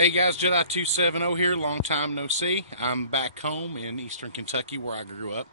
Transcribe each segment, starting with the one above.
Hey guys, Jedi270 here, long time no see. I'm back home in eastern Kentucky where I grew up.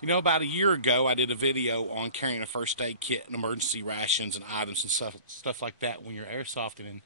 You know, about a year ago I did a video on carrying a first aid kit and emergency rations and items and stuff like that when you're airsofting, and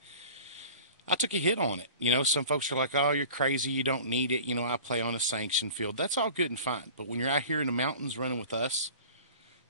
I took a hit on it. You know, some folks are like, oh, you're crazy, you don't need it. You know, I play on a sanctioned field. That's all good and fine, but when you're out here in the mountains running with us,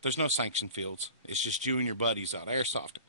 there's no sanctioned fields. It's just you and your buddies out airsofting.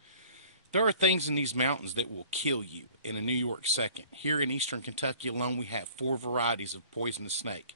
There are things in these mountains that will kill you in a New York second. Here in eastern Kentucky alone, we have 4 varieties of poisonous snake.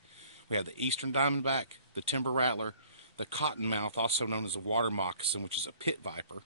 We have the eastern diamondback, the timber rattler, the cottonmouth, also known as a water moccasin, which is a pit viper,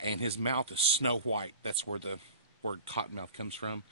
and his mouth is snow white. That's where the word cottonmouth comes from.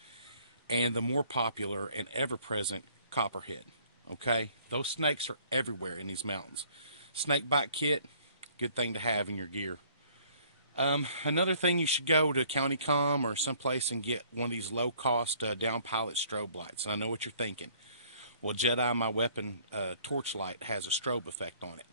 And the more popular and ever-present copperhead. Okay? Those snakes are everywhere in these mountains. Snake bite kit, good thing to have in your gear. Another thing, you should go to County Com or someplace and get one of these low-cost down pilot strobe lights. And I know what you're thinking. Well, Jedi, my weapon, torchlight has a strobe effect on it.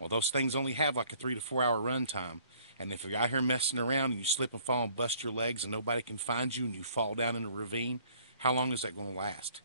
Well, those things only have like a 3 to 4 hour run time. And if you're out here messing around and you slip and fall and bust your legs and nobody can find you and you fall down in a ravine, how long is that going to last?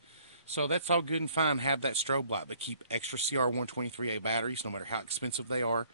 So that's all good and fine, have that strobe light, but keep extra CR123A batteries, no matter how expensive they are.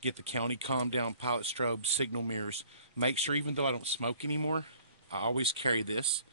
Get the County Calm Down pilot strobe, signal mirrors. Make sure, even though I don't smoke anymore, I always carry this.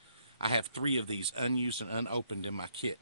I have 3 of these unused and unopened in my kit.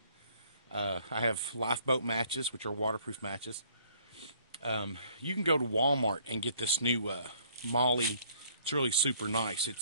I have lifeboat matches, which are waterproof matches. You can go to Walmart and get this new Molly. It's really super nice. It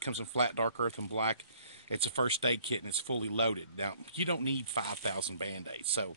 comes in flat, dark earth, and black. It's a first aid kit, and it's fully loaded. Now, you don't need 5,000 Band-Aids, so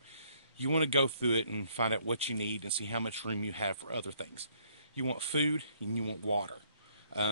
you want to go through it and find out what you need and see how much room you have for other things. You want food and you want water.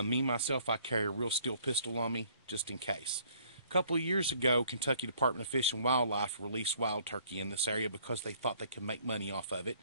Myself, I carry a real steel pistol on me just in case. A couple of years ago, Kentucky Department of Fish and Wildlife released wild turkey in this area because they thought they could make money off of it.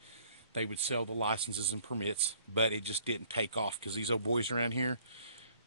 They would sell the licenses and permits, but it just didn't take off because these old boys around here,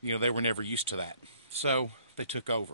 you know, they were never used to that. So they took over.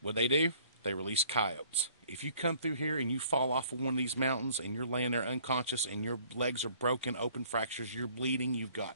What'd they do? They released coyotes. If you come through here and you fall off of one of these mountains and you're laying there unconscious and your legs are broken, open fractures, you're bleeding, you've got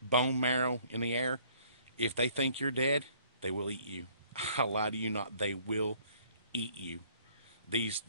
bone marrow in the air, if they think you're dead, they will eat you. I lie to you not, they will eat you. These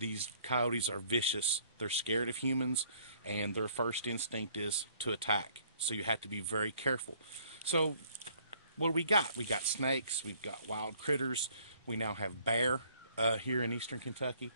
coyotes are vicious. They're scared of humans, and their first instinct is to attack. So you have to be very careful. So what do we got? We got snakes, we've got wild critters, we now have bear here in eastern Kentucky,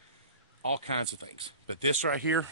all kinds of things. But this right here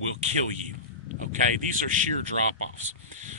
will kill you. Okay, these are sheer drop-offs.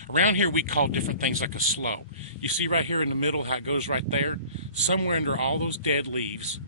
Around here we call different things like a slough. You see right here in the middle how it goes right there? Somewhere under all those dead leaves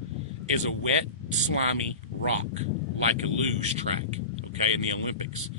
is a wet, slimy rock, like a luge track, okay, in the Olympics.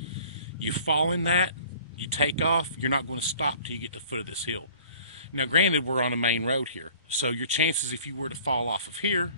You fall in that, you take off, you're not going to stop till you get to the foot of this hill. Now granted, we're on a main road here, so your chances if you were to fall off of here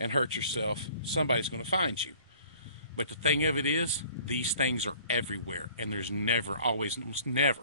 and hurt yourself, somebody's going to find you. But the thing of it is, these things are everywhere, and there's never, almost never,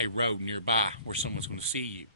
a road nearby where someone's going to see you.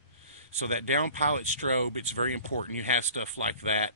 So that down pilot strobe, it's very important. You have stuff like that.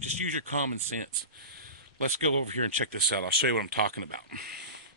Just use your common sense. Let's go over here and check this out. I'll show you what I'm talking about.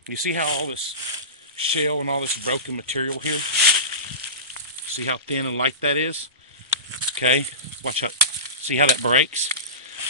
You see how all this shell and all this broken material here? See how thin and light that is? Okay, watch out. See how that breaks?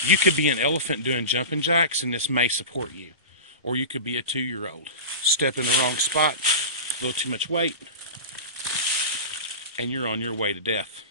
You could be an elephant doing jumping jacks and this may support you. Or you could be a 2-year-old. Step in the wrong spot, a little too much weight, and you're on your way to death.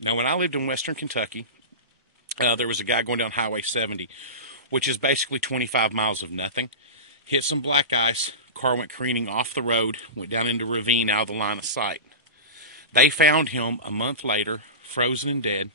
Now, when I lived in western Kentucky, there was a guy going down Highway 70, which is basically 25 miles of nothing. Hit some black ice, car went careening off the road, went down into a ravine out of the line of sight. They found him a month later, frozen and dead.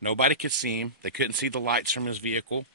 Nobody could see him. They couldn't see the lights from his vehicle.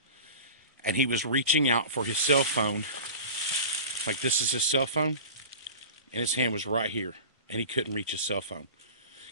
And he was reaching out for his cell phone. Like this is his cell phone. And his hand was right here. And he couldn't reach his cell phone.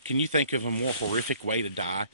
Can you think of a more horrific way to die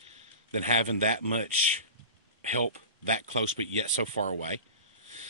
than having that much help that close but yet so far away?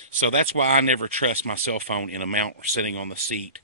So that's why I never trust my cell phone in a mount or sitting on the seat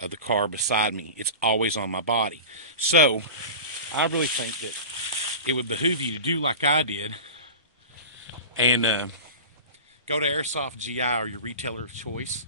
of the car beside me. It's always on my body. So I really think that it would behoove you to do like I did and go to Airsoft GI or your retailer of choice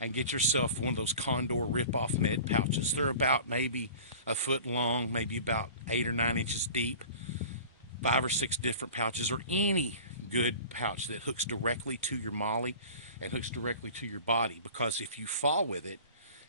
and get yourself one of those Condor rip-off med pouches. They're about maybe a foot long, maybe about 8 or 9 inches deep, 5 or 6 different pouches, or any good pouch that hooks directly to your molly and hooks directly to your body, because if you fall with it,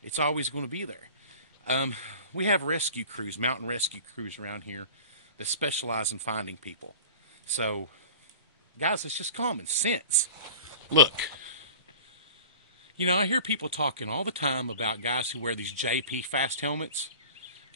it's always going to be there. We have rescue crews, mountain rescue crews around here that specialize in finding people. So, guys, it's just common sense. Look, you know, I hear people talking all the time about guys who wear these JP fast helmets.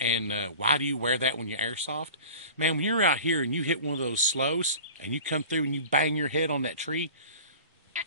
And why do you wear that when you're airsoft? Man, when you're out here and you hit one of those slows and you come through and you bang your head on that tree,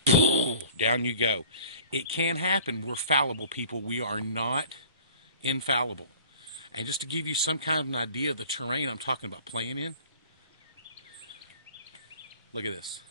down you go. It can happen. We're fallible people. We are not infallible. And just to give you some kind of an idea of the terrain I'm talking about playing in, look at this.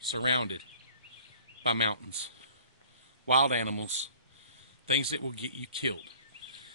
Surrounded by mountains, wild animals, things that will get you killed.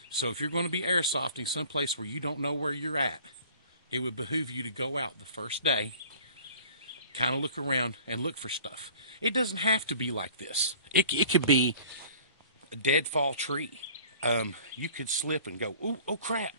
So if you're going to be airsofting someplace where you don't know where you're at, it would behoove you to go out the first day, kind of look around and look for stuff. It doesn't have to be like this. It could be a deadfall tree. You could slip and go, oh crap.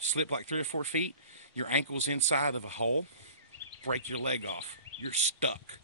Slip like 3 or 4 feet. Your ankle's inside of a hole. Break your leg off. You're stuck.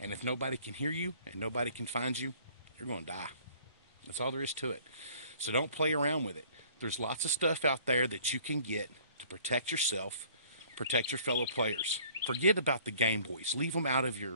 And if nobody can hear you and nobody can find you, you're going to die. That's all there is to it. So don't play around with it. There's lots of stuff out there that you can get to protect yourself, protect your fellow players. Forget about the Game Boys. Leave them out of your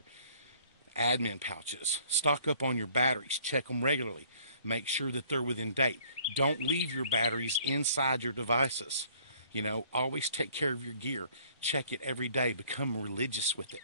admin pouches. Stock up on your batteries. Check them regularly. Make sure that they're within date. Don't leave your batteries inside your devices. You know, always take care of your gear. Check it every day. Become religious with it.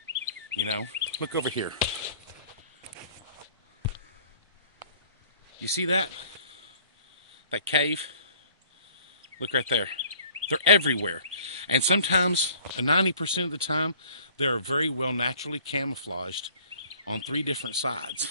You know, look over here. You see that? That cave? Look right there. They're everywhere. And sometimes, 90% of the time, they're very well naturally camouflaged on 3 different sides.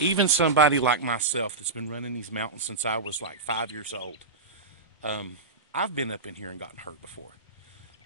Even somebody like myself that's been running these mountains since I was like 5 years old, I've been up in here and gotten hurt before.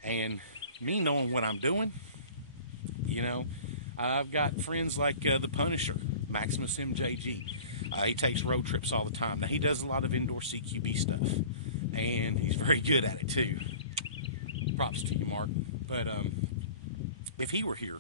And me knowing what I'm doing, you know, I've got friends like the Punisher, Maximus MJG. He takes road trips all the time. Now, he does a lot of indoor CQB stuff, and he's very good at it, too. Props to you, Mark. But if he were here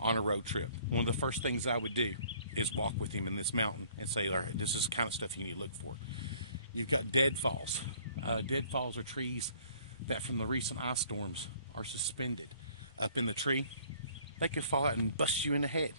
on a road trip, one of the first things I would do is walk with him in this mountain and say, all right, this is the kind of stuff you need to look for. You've got deadfalls. Deadfalls are trees that from the recent ice storms are suspended up in the tree. They could fall out and bust you in the head.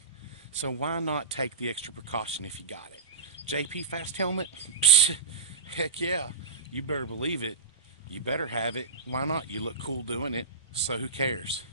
So why not take the extra precaution if you got it? JP fast helmet? Psh, heck yeah. You better believe it. You better have it. Why not? You look cool doing it, so who cares?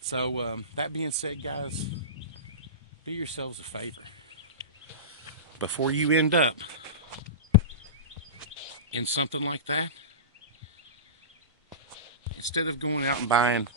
So that being said, guys, do yourselves a favor. Before you end up in something like that, instead of going out and buying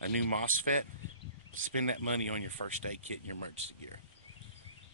a new MOSFET, spend that money on your first aid kit and your emergency gear.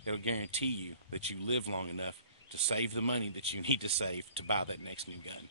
It'll guarantee you that you live long enough to save the money that you need to save to buy that next new gun.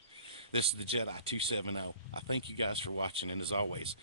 This is the Jedi 270. I thank you guys for watching, and as always,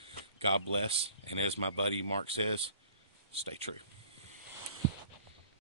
God bless, and as my buddy Mark says, stay true.